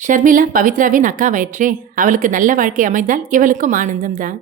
ஷர்மிளா பவித்ராவின் அக்கா வயிற்றே. அவளுக்கு நல்ல வாழ்க்கை அமைந்தால் இவளுக்கும் ஆனந்தம்தான்.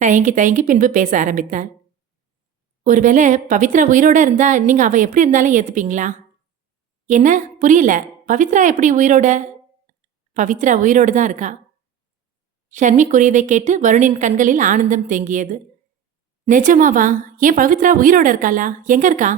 தயங்கி தயங்கி பின்பு பேச ஆரம்பித்தாள். ஒருவேளை பவித்ரா உயிரோட இருந்தா நீங்க அவ எப்படி இருந்தாலும் ஏத்துப்பீங்களா? என்ன புரியல? பவித்ரா எப்படி உயிரோட? பவித்ரா உயிரோடு தான் இருக்கா. ஷர்மி கூறியதை கேட்டு வருணின் கண்களில் ஆனந்தம் தேங்கியது. நிஜமாவா? ஏன் பவித்ரா உயிரோட இருக்காளா? எங்க இருக்கா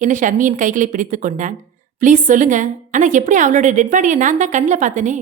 என ஷர்மியின் கைகளை பிடித்து கொண்டான். ப்ளீஸ் சொல்லுங்க. ஆனா எப்படி அவளோட டெட் பாடியை நான் தான் கண்ணில் பார்த்தனே.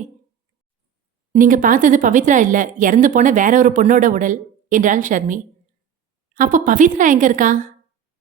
நீங்க பார்த்தது பவித்ரா இல்ல, இறந்து போன வேற ஒரு பொண்ணோட உடல் என்றாள் ஷர்மி. அப்போ பவித்ரா எங்க இருக்கா?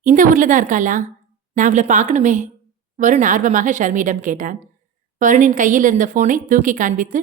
இந்த ஊர்ல தான் இருக்காளா? நான் அவளை பார்க்கணுமே. வருண் ஆர்வமாக ஷர்மியிடம் கேட்டான். வருணின் கையில் இருந்த போனை தூக்கி காண்பித்து,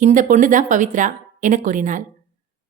இந்த பொண்ணு தான் பவித்ரா என கூறினாள்.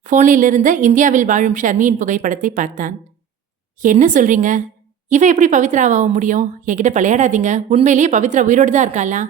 போனில் இருந்த இந்தியாவில் வாழும் ஷர்மியின் புகைப்படத்தை பார்த்தான். என்ன சொல்றீங்க? இவ எப்படி பவித்ராவாக முடியும்? என்கிட்ட விளையாடாதீங்க. உண்மையிலேயே பவித்ரா உயிரோடு தான் இருக்காளா?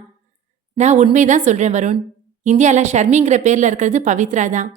நான் உண்மைதான் சொல்றேன் வருண். இந்தியாவில் ஷர்மிங்கிற பேர்ல இருக்கிறது பவித்ரா தான்.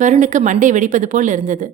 வருணுக்கு மண்டை வெடிப்பது போல் இருந்தது.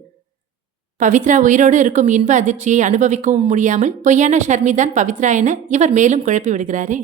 பவித்ரா உயிரோடு இருக்கும் இன்ப அதிர்ச்சியை அனுபவிக்கவும் முடியாமல் பொய்யான ஷர்மி தான் பவித்ரா என இவர் மேலும் குழப்பி விடுகிறாரே.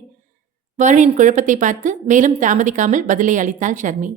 வருணின் குழப்பத்தை பார்த்து மேலும் தாமதிக்காமல் பதிலை அளித்தாள் ஷர்மி.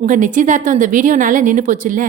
உங்க நிச்சயதார்த்தம் அந்த வீடியோனால நின்று போச்சுல்ல.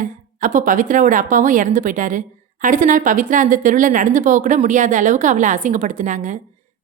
அப்போ பவித்ராவோட அப்பாவும் இறந்து போயிட்டாரு. அடுத்த நாள் பவித்ரா அந்த தெருவில் நடந்து போக கூட முடியாத அளவுக்கு அவளை அசிங்கப்படுத்தினாங்க.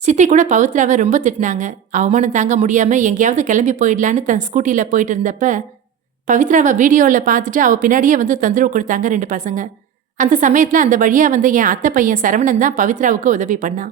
சித்தி கூட பவித்ராவை ரொம்ப திட்டினாங்க. அவமானம் தாங்க முடியாம எங்கேயாவது கிளம்பி போயிடலான்னு தன் ஸ்கூட்டியில போயிட்டு இருந்தப்ப பவித்ராவை வீடியோவில் பார்த்துட்டு அவள் பின்னாடியே வந்து தொந்தரவு கொடுத்தாங்க 2 பசங்க. அந்த சமயத்தில் அந்த வழியாக வந்த என் அத்தை பையன் சரவணன் தான் பவித்ராவுக்கு உதவி பண்ணான்.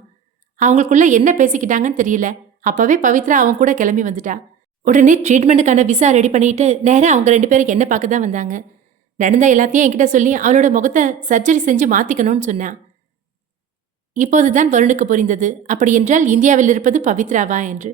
அவங்களுக்குள்ள என்ன பேசிக்கிட்டாங்கன்னு தெரியல. அப்போவே பவித்ரா அவன் கூட கிளம்பி வந்துட்டா. உடனே ட்ரீட்மெண்ட்டுக்கான விசா ரெடி பண்ணிட்டு நேராக அவங்க 2 பேரும் என்ன பார்க்க தான் வந்தாங்க. நடந்த எல்லாத்தையும் என்கிட்ட சொல்லி அவளோட முகத்தை சர்ஜரி செஞ்சு மாற்றிக்கணும்னு சொன்னான். இப்போதுதான் வருணுக்கு புரிந்தது, அப்படி என்றால் இந்தியாவில் இருப்பது பவித்ராவா என்று.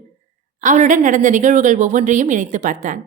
அவளுடன் நடந்த நிகழ்வுகள் ஒவ்வொன்றையும் இணைத்து பார்த்தான்.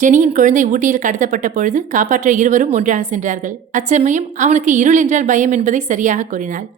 ஜெனியின் குழந்தை ஊட்டியில் கடத்தப்பட்ட பொழுது காப்பாற்ற இருவரும் ஒன்றாக சென்றார்கள். அச்சமயம் அவனுக்கு இருள் என்றால் பயம் என்பதை சரியாக கூறினாள்.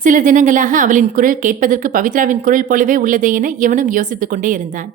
சில தினங்களாக அவளின் குரல் கேட்பதற்கு பவித்ராவின் குரல் போலவே உள்ளதே என இவனும் யோசித்துக் கொண்டே இருந்தான்.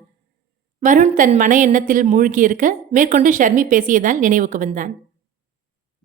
வருண் தன் மன எண்ணத்தில் மூழ்கியிருக்க மேற்கொண்டு ஷர்மி பேசியதால் நினைவுக்கு வந்தான்.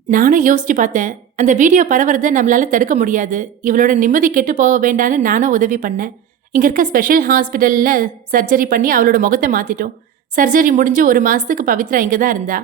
நானும் யோசிச்சு பார்த்தேன், அந்த வீடியோ பரவுறதை நம்மளால தடுக்க முடியாது. இவளோட நிம்மதி கெட்டு போக வேண்டான்னு நானும் உதவி பண்ணேன். இங்க இருக்க ஸ்பெஷல் ஹாஸ்பிட்டல்ல சர்ஜரி பண்ணி அவளோட முகத்தை மாத்திட்டோம். சர்ஜரி முடிஞ்சு 1 மாசத்துக்கு பவித்ரா இங்கே தான் இருந்தா.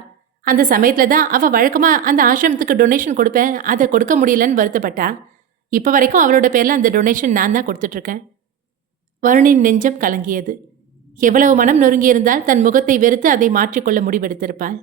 அந்த சமயத்தில் தான் அவள் வழக்கமாக அந்த ஆசிரமத்துக்கு டொனேஷன் கொடுப்பேன், அதை கொடுக்க முடியலன்னு வருத்தப்பட்டா. இப்போ வரைக்கும் அவளோட பேரில் அந்த டொனேஷன் நான் தான் கொடுத்துட்ருக்கேன். வருணின் நெஞ்சம் கலங்கியது. எவ்வளவு மனம் நொறுங்கியிருந்தால் தன் முகத்தை வெறுத்து அதை மாற்றிக்கொள்ள முடிவெடுத்திருப்பாள்.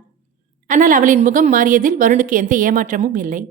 ஆனால் அவளின் முகம் மாறியதில் வருணுக்கு எந்த ஏமாற்றமும் இல்லை.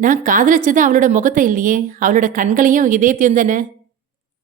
நான் காதலிச்சது அவளோட முகத்தை இல்லையே, அவளோட கண்களையும் இதயத்தையும் தானே.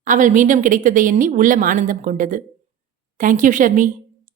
அவள் மீண்டும் கிடைத்ததை எண்ணி உள்ளம் ஆனந்தம் கொண்டது. Thank you Sharmi,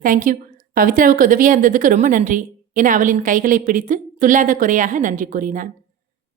thank you. பவித்ராவுக்கு உதவியா இருந்ததுக்கு ரொம்ப நன்றி என அவளின் கைகளை பிடித்து துல்லாத குறையாக நன்றி கூறினான்.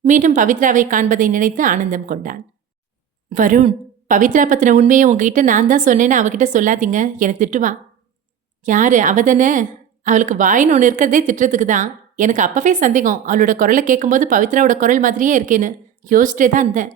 மீண்டும் பவித்ராவை காண்பதை நினைத்து ஆனந்தம் கொண்டான். வருண், பவித்ரா பத்தின உண்மையை உங்ககிட்ட நான் தான் சொன்னேன்னு அவகிட்ட சொல்லாதீங்க, எனக்கு திட்டுவா. யாரு அவ தானே? அவளுக்கு வாயின்னு ஒன்று இருக்கிறதே திட்டுறதுக்கு தான். எனக்கு அப்பவே சந்தேகம், அவளோட குரலை கேட்கும்போது பவித்ராவோட குரல் மாதிரியே இருக்கேன்னு யோசிச்சிட்டே தான் இருந்தேன்.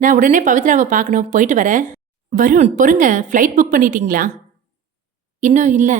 நான் உடனே பவித்ராவை பார்க்கணும், போயிட்டு வரேன். வருண் பொறுங்க, ஃப்ளைட் புக் பண்ணிட்டீங்களா? இன்னும் இல்லை,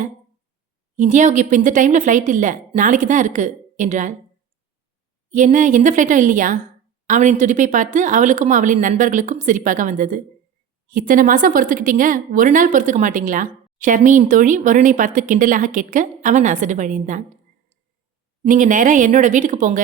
இந்தியாவுக்கு இப்போ இந்த டைமில் ஃப்ளைட் இல்லை, நாளைக்கு தான் இருக்கு என்றாள். என்ன, எந்த ஃப்ளைட்டும் இல்லையா? அவனின் துடிப்பை பார்த்து அவளுக்கும் அவளின் நண்பர்களுக்கும் சிரிப்பாக வந்தது. இத்தனை மாசம் பொறுத்துக்கிட்டீங்க, ஒரு நாள் பொறுத்துக்க மாட்டீங்களா? ஷர்மியின் தோழி வருணை பார்த்து கிண்டலாக கேட்க அவன் அசடு வழிந்தான். நீங்க நேரா என்னோட வீட்டுக்கு போங்க,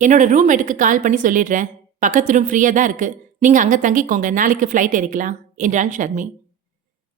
என்னோட ரூம் எடுக்க கால் பண்ணி சொல்லிடுறேன். பக்கத்து ரூம் ஃப்ரீயாக தான் இருக்கு, நீங்க அங்கே தங்கிக்கோங்க, நாளைக்கு ஃப்ளைட் ஏறிக்கலாம் என்றாள் ஷர்மி.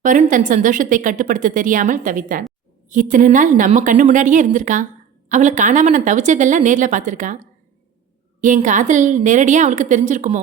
வருண் தன் சந்தோஷத்தை கட்டுப்படுத்த தெரியாமல் தவித்தான். இத்தனை நாள் நம்ம கண்ணு முன்னாடியே இருந்திருக்கான், அவளை காணாம நான் தவிச்சதெல்லாம் நேரில் பார்த்துருக்கான். என் காதல் நேரடியாக அவளுக்கு தெரிஞ்சிருக்குமோ?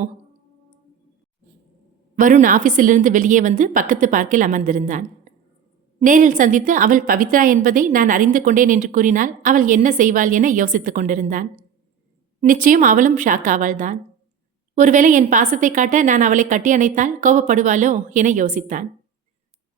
வருண் ஆஃபீஸிலிருந்து வெளியே வந்து பக்கத்து பார்க்கில் அமர்ந்திருந்தான். நேரில் சந்தித்து அவள் பவித்ரா என்பதை நான் அறிந்து கொண்டேன் என்று கூறினால் அவள் என்ன செய்வாள் என யோசித்துக் கொண்டிருந்தான். நிச்சயம் அவளும் ஷாக் ஆவாள்தான். ஒருவேளை என் பாசத்தை காட்ட நான் அவளை கட்டி அணைத்தால் கோபப்படுவாளோ என யோசித்தான்.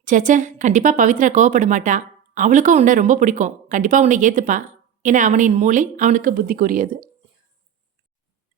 சேச்ச, கண்டிப்பா பவித்ரா கோவப்பட மாட்டா, அவளுக்கும் உன்னை ரொம்ப பிடிக்கும், கண்டிப்பா உன்னை ஏத்துப்பா என அவனின் மூளை அவனுக்கு புத்தி கூறியது.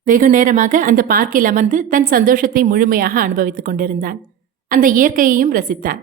வெகு நேரமாக அந்த பார்க்கில் அமர்ந்து தன் சந்தோஷத்தை முழுமையாக அனுபவித்துக் கொண்டிருந்தான். அந்த இயற்கையையும் ரசித்தான்.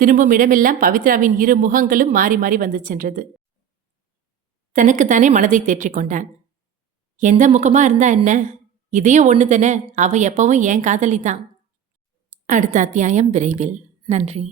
திரும்பும் இடமெல்லாம் பவித்ராவின் இரு முகங்களும் மாறி மாறி வந்து சென்றது. தனக்குத்தானே மனதை தேற்றிக் கொண்டான். எந்த முகமா இருந்தா என்ன, இதையோ ஒன்று தானே, அவ எப்பவும் ஏன் காதலி தான். அடுத்த அத்தியாயம் விரைவில். நன்றி.